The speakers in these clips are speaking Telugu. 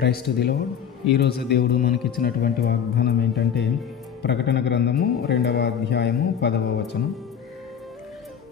Christ the lord. ఈరోజు దేవుడు మనకిచ్చినటువంటి వాగ్దానం ఏంటంటే ప్రకటన గ్రంథము 2వ అధ్యాయము 10వ వచనం.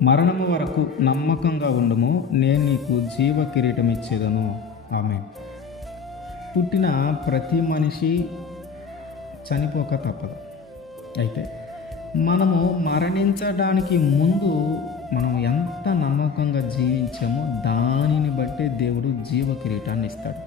మరణము వరకు నమ్మకంగా ఉండుము, నేను నీకు జీవ కిరీటం ఇచ్చేదను. ఆమేన్. పుట్టిన ప్రతి మనిషి చనిపోక తప్పదు. అయితే మనము మరణించడానికి ముందు మనం ఎంత నమ్మకంగా జీవించామో దానిని బట్టే దేవుడు జీవ కిరీటాన్ని ఇస్తాడు.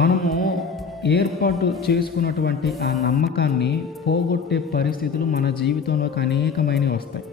మనము ఏర్పాటు చేసుకున్నటువంటి ఆ నమ్మకాన్ని పోగొట్టే పరిస్థితులు మన జీవితంలోకి అనేకమైనవి వస్తాయి.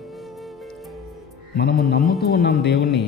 మనము నమ్ముతూ ఉన్నాం దేవుణ్ణి,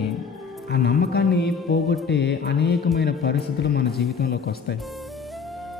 ఆ నమ్మకాన్ని పోగొట్టే అనేకమైన పరిస్థితులు మన జీవితంలోకి వస్తాయి.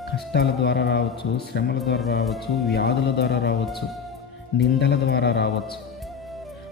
కష్టాల ద్వారా రావచ్చు, శ్రమల ద్వారా రావచ్చు, వ్యాధుల ద్వారా రావచ్చు, నిందల ద్వారా రావచ్చు,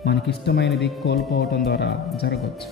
మనకిష్టమైనది కోల్పోవటం ద్వారా జరగవచ్చు.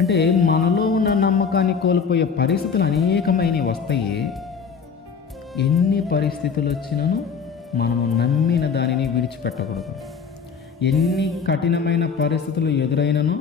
అంటే మనలో ఉన్న నమ్మకాన్ని కోల్పోయే పరిస్థితులు అనేకమైనవి వస్తాయి. ఎన్ని పరిస్థితులు వచ్చినాను మనము నమ్మిన దానిని విడిచిపెట్టకూడదు. ఎన్ని కఠినమైన పరిస్థితులు ఎదురైనను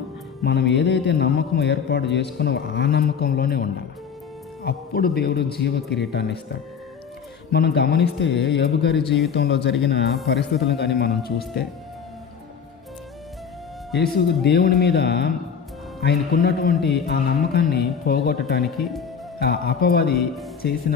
మనం ఏదైతే నమ్మకం ఏర్పాటు చేసుకున్నామో ఆ నమ్మకంలోనే ఉండాలి. అప్పుడు దేవుడు జీవ కిరీటాన్ని ఇస్తాడు. మనం గమనిస్తే యోబు గారి జీవితంలో జరిగిన పరిస్థితులను కానీ మనం చూస్తే, యేసు దేవుని మీద ఆయనకున్నటువంటి ఆ నమ్మకాన్ని పోగొట్టడానికి ఆ అపవాది చేసిన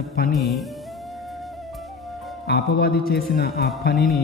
పనిని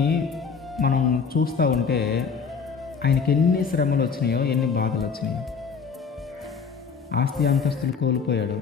మనం చూస్తూ ఉంటే ఆయనకి ఎన్ని శ్రమలు వచ్చినాయో, ఎన్ని బాధలు వచ్చినాయో. ఆస్తి అంతస్తులు కోల్పోయాడు,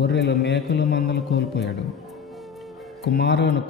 గొర్రెలు మేకలు మందలు కోల్పోయాడు,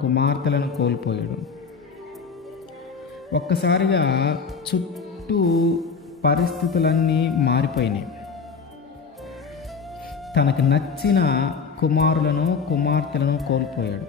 కుమార్తెలను కోల్పోయాడు. ఒక్కసారిగా చుట్టూ పరిస్థితులన్నీ మారిపోయినాయి. తనకు నచ్చిన కుమార్తెలను కోల్పోయాడు.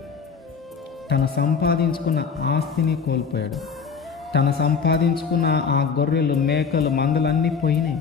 తను సంపాదించుకున్న ఆస్తిని కోల్పోయాడు. తను సంపాదించుకున్న ఆ గొర్రెలు మేకలు మందలన్నీ పోయినాయి.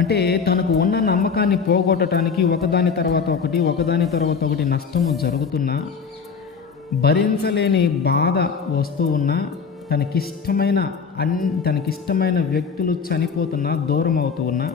అంటే తనకు ఉన్న నమ్మకాన్ని పోగొట్టడానికి ఒకదాని తర్వాత ఒకటి నష్టము జరుగుతున్నా, భరించలేని బాధ వస్తూ ఉన్నా, తనకిష్టమైన వ్యక్తులు చనిపోతున్నా, దూరం అవుతూ ఉన్నా,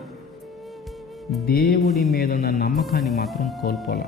దేవుడి మీద ఉన్న నమ్మకాన్ని మాత్రం కోల్పోలా.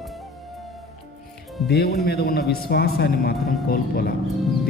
దేవుని మీద ఉన్న విశ్వాసాన్ని మాత్రం కోల్పోలా.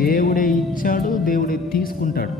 దేవుడే ఇచ్చాడు, దేవుడే తీసుకుంటాడు,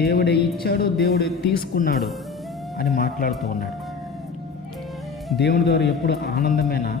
దేవుడే ఇచ్చాడు, దేవుడే తీసుకున్నాడు అని మాట్లాడుతూ ఉన్నాడు. దేవుని ద్వారా ఎప్పుడు ఆనందమేనా?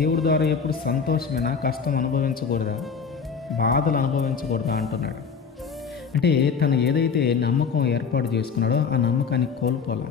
దేవుడి ద్వారా ఎప్పుడు సంతోషమేనా? కష్టం అనుభవించకూడదా? బాధలు అనుభవించకూడదా అంటున్నాడు. అంటే తను ఏదైతే నమ్మకం ఏర్పాటు చేసుకున్నాడో ఆ నమ్మకాన్ని కోల్పోలా.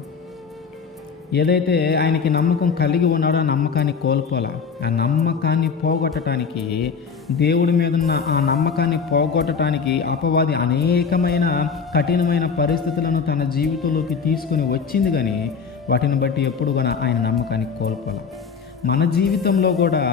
ఏదైతే ఆయనకి నమ్మకం కలిగి ఉన్నాడో ఆ నమ్మకాన్ని కోల్పోలా. ఆ నమ్మకాన్ని పోగొట్టడానికి, దేవుడి మీద ఉన్న ఆ నమ్మకాన్ని పోగొట్టడానికి అపవాది అనేకమైన కఠినమైన పరిస్థితులను తన జీవితంలోకి తీసుకొని వచ్చింది, కానీ వాటిని బట్టి ఎప్పుడు కూడా ఆయన నమ్మకాన్ని కోల్పోలా. మన జీవితంలో కూడా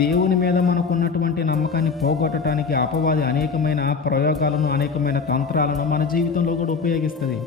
దేవుని మీద మనకు ఉన్నటువంటి నమ్మకాన్ని పోగొట్టడానికి అపవాది అనేకమైన ప్రయోగాలను, అనేకమైన తంత్రాలను మన జీవితంలో కూడా ఉపయోగిస్తుంది.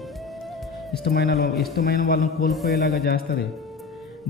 ఇష్టమైన వాళ్ళని కోల్పోయేలాగా చేస్తుంది.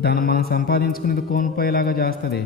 దాన్ని మనం సంపాదించుకునేది కోల్పోయేలాగా చేస్తుంది.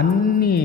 అన్ని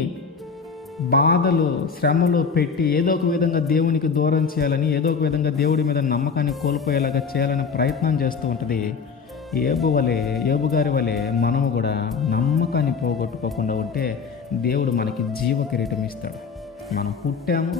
బాధలు, శ్రమలు పెట్టి ఏదో ఒక విధంగా దేవునికి దూరం చేయాలని, ఏదో ఒక విధంగా దేవుడి మీద నమ్మకాన్ని కోల్పోయేలాగా చేయాలని ప్రయత్నం చేస్తూ ఉంటుంది. యోబు గారి వలె మనము కూడా నమ్మకాన్ని పోగొట్టుకోకుండా ఉంటే దేవుడు మనకి జీవ కిరీటం ఇస్తాడు. మనం పుట్టాము,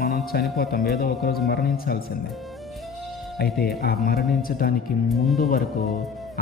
మనం చనిపోతాం, ఏదో ఒకరోజు మరణించాల్సిందే. అయితే ఆ మరణించడానికి ముందు వరకు,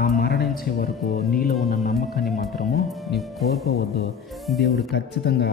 ఆ మరణించే వరకు నీలో ఉన్న నమ్మకాన్ని మాత్రము నీవు కోల్పోవద్దు. దేవుడు ఖచ్చితంగా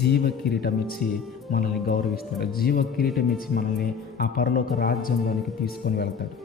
జీవ కిరీటం ఇచ్చి మనల్ని గౌరవిస్తాడు. జీవ కిరీటం ఇచ్చి మనల్ని ఆ పరలోక రాజ్యంలోనికి తీసుకొని వెళ్తాడు.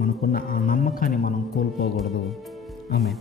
మనకున్న ఆ నమ్మకాన్ని మనం కోల్పోకూడదు. ఆమేన్.